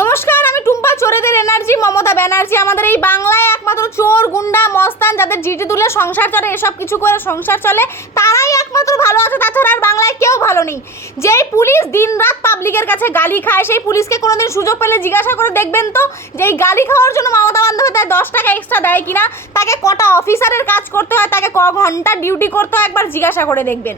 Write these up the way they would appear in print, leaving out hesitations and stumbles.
নমস্কার, আমি টুম্পা। চোরেদের এনার্জি মমতা ব্যানার্জি আমাদের এই বাংলায় একমাত্র চোর, গুন্ডা, মস্তান যাদের জিটি তুলে সংসার চলে, এসব কিছু করে সংসার চলে, তারাই একমাত্র ভালো আছে। তাছাড়া আর বাংলায় কেউ ভালো নেই। যেই পুলিশ দিনরাত পাবলিকের কাছে গালি খায়, সেই পুলিশকে কোনোদিন সুযোগ পেলে জিজ্ঞাসা করে দেখবেন তো যে এই গালি খাওয়ার জন্য মমতা বন্দ্যোপাধ্যায় 10 টাকা এক্সট্রা দেয় কিনা, তাকে কটা অফিসারের কাজ করতে হয়, তাকে ক ঘন্টা ডিউটি করতে হয়, একবার জিজ্ঞাসা করে দেখবেন।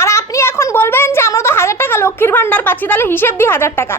আর আপনি এখন বলবেন যে আমরা তো 1000 টাকা লক্ষ্মীর ভাণ্ডার পাচ্ছি, তাহলে হিসেব দিই 1000 টাকা।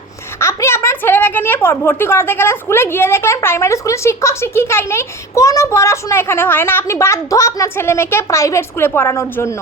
আপনি আপনার ছেলেমেয়েকে নিয়ে ভর্তি করাতে গেলেন স্কুলে, গিয়ে দেখলেন প্রাইমারি স্কুলে শিক্ষক শিক্ষিকাই নেই, কোনো পড়াশোনা এখানে হয় না। আপনি বাধ্য আপনার ছেলেমেয়েকে প্রাইভেট স্কুলে পড়ানোর জন্য।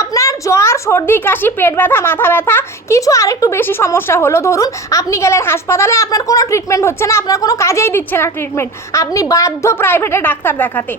আপনার জ্বর, সর্দি, কাশি, পেট ব্যথা, মাথা ব্যথা, কিছু আরেকটু বেশি সমস্যা হলো, ধরুন আপনি গেলেন হাসপাতালে, আপনার কোনো ট্রিটমেন্ট হচ্ছে না, আপনার কোনো কাজেই দিচ্ছে না ট্রিটমেন্ট, আপনি বাধ্য প্রাইভেটে ডাক্তার দেখাতে।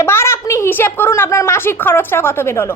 এবার আপনি হিসেব করুন আপনার মাসিক খরচটা কত বেরোলো।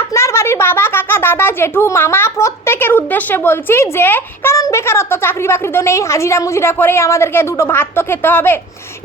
আপনার বাড়ির বাবা, কাকা, দাদা, জেঠু, মামা প্রত্যেকের উদ্দেশ্যে বলছি যে, কারণ বেকারত্ব, চাকরি বাকরি তো নেই, হাজিরা মুজিরা করেই আমাদেরকে দুটো ভাত তো খেতে হবে।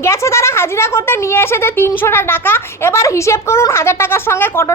গেছে তারা হাজিরা করতে, নিয়ে এসেছে 300 টাকা। এবার হিসেব করুন 1000 টাকার সঙ্গে কত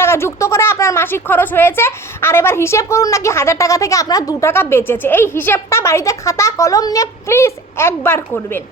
টাকা যুক্ত করে আপনার মাসিক খরচ হয়েছে। আর এবার হিসেব করুন নাকি 1000 টাকা থেকে আপনার 2 টাকা বেঁচেছে। এই হিসেবটা বাড়িতে খাতা কলম নিয়ে প্লিজ একবার করবেন।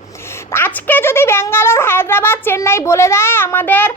আজকে যদি ব্যাঙ্গালোর, হায়দ্রাবাদ, চেন্নাই বলে দেয় আমাদের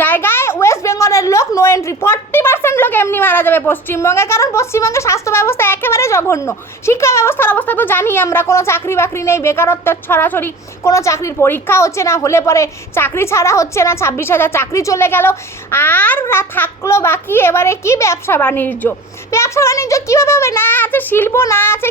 জায়গায় ওয়েস্ট বেঙ্গলের লোক নো এন্ট্রি, 40% লোক এমনি মারা যাবে পশ্চিমবঙ্গে। কারণ পশ্চিমবঙ্গের স্বাস্থ্য ব্যবস্থা একেবারে জঘন্য, শিক্ষা ব্যবস্থার অবস্থা তো জানি আমরা, কোনো চাকরি বাকরি নেই, বেকারত্বের ছড়াছড়ি, কোনো চাকরির পরীক্ষা হচ্ছে না, হলে পরে চাকরি ছাড়া হচ্ছে না, 26,000 চাকরি চলে গেল। আর থাকলো বাকি এবারে কি ব্যবসা বাণিজ্য। ব্যবসা বাণিজ্য কীভাবে হবে? না আছে শিল্প, না আছে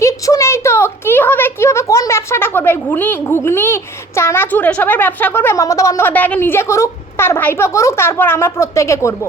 কিচ্ছু নেই তো কীভাবে কোন ব্যবসাটা করবে? ঘুগনি, চানাচুর এসবের ব্যবসা করবে? মমতা বন্দ্যোপাধ্যায় আগে নিজে করুক, তার ভাইপো করুক, তারপর আমরা প্রত্যেকে করব।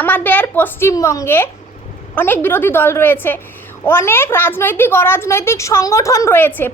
আমাদের পশ্চিমবঙ্গে অনেক বিরোধী দল রয়েছে, অনেক রাজনৈতিক অরাজনৈতিক সংগঠন রয়েছে,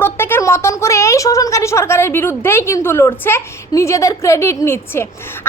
প্রত্যেকের মতন করে এই শোষণকারী সরকারের বিরুদ্ধেই কিন্তু লড়ছে, নিজেদের ক্রেডিট নিচ্ছে।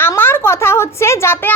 আমার কথা হচ্ছে যাতে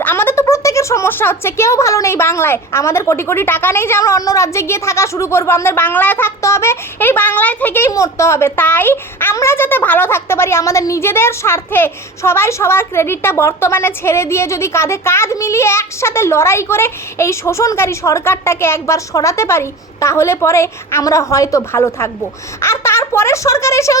আমাদের তো প্রত্যেকের সমস্যা হচ্ছে, কেউ ভালো নেই বাংলায়। আমাদের কোটি কোটি টাকা নেই যে আমরা অন্য রাজ্যে গিয়ে থাকা শুরু করবো, আমাদের বাংলায় থাকতে হবে, এই বাংলায় থেকেই মরতে হবে। তাই আমরা যাতে ভালো থাকতে পারি, আমাদের নিজেদের স্বার্থে সবাই সবার ক্রেডিটটা বর্তমানে ছেড়ে দিয়ে যদি কাঁধে কাঁধ মিলিয়ে একসাথে লড়াই করে এই শোষণকারী সরকারটাকে একবার সরাতে পারি, তাহলে পরে আমরা হয়তো ভালো থাকবো। আর তারপরের সরকার এসেও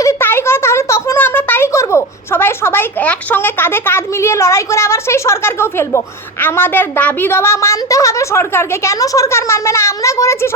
যদি তাই করে, তাহলে তখনও আমরা তাই করব। সবাই একসঙ্গে কাঁধে কাঁধ মিলিয়ে লড়াই করে আবার সেই সরকারকেও ফেলবো। আমাদের দাবি দাবা মানতে হবে সরকারকে। কেন সরকার মানবে না? আমরা করেছি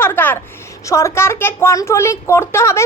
সরকারকে কন্ট্রোলিং করতে হবে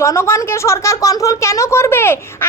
জনগণকে সরকার কন্ট্রোল কেন করবে?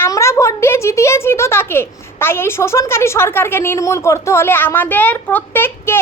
আমরা ভোট দিয়ে জিতিয়েছি তো তাকে। তাই এই শোষণকারী সরকারকে নির্মূল করতে হলে আমাদের প্রত্যেককে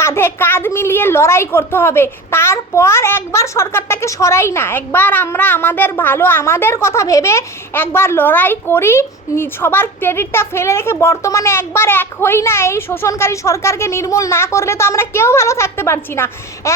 কাঁধে কাঁধ মিলিয়ে লড়াই করতে হবে। তারপর একবার সরকারটাকে সরাই না, একবার আমরা আমাদের কথা ভেবে একবার লড়াই করি, সবার ক্রেডিটটা ফেলে রেখে বর্তমানে একবার এক হই না। এই শোষণকারী সরকারকে নির্মূল না করলে তো আমরা কেউ ভালো থাকতে পারছি না।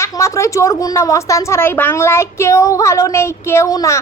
একমাত্র এই চোর, গুন্ডা, মস্তান ছাড়া এই বাংলায় কেউ ভালো নেই, কেউ না।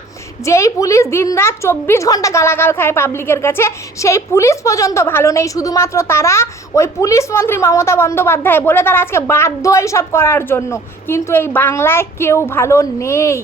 যেই পুলিশ দিনরাত 24 ঘন্টা গালাগাল খায় পাবলিকের কাছে, সেই পুলিশ পর্যন্ত ভালো নেই। শুধুমাত্র তারা ওই পুলিশ মন্ত্রী মমতা বন্দ্যোপাধ্যায় বলে তারা আজকে বাধ্য এইসব করার জন্য, কিন্তু এই বাংলায় কেউ ভালো নেই।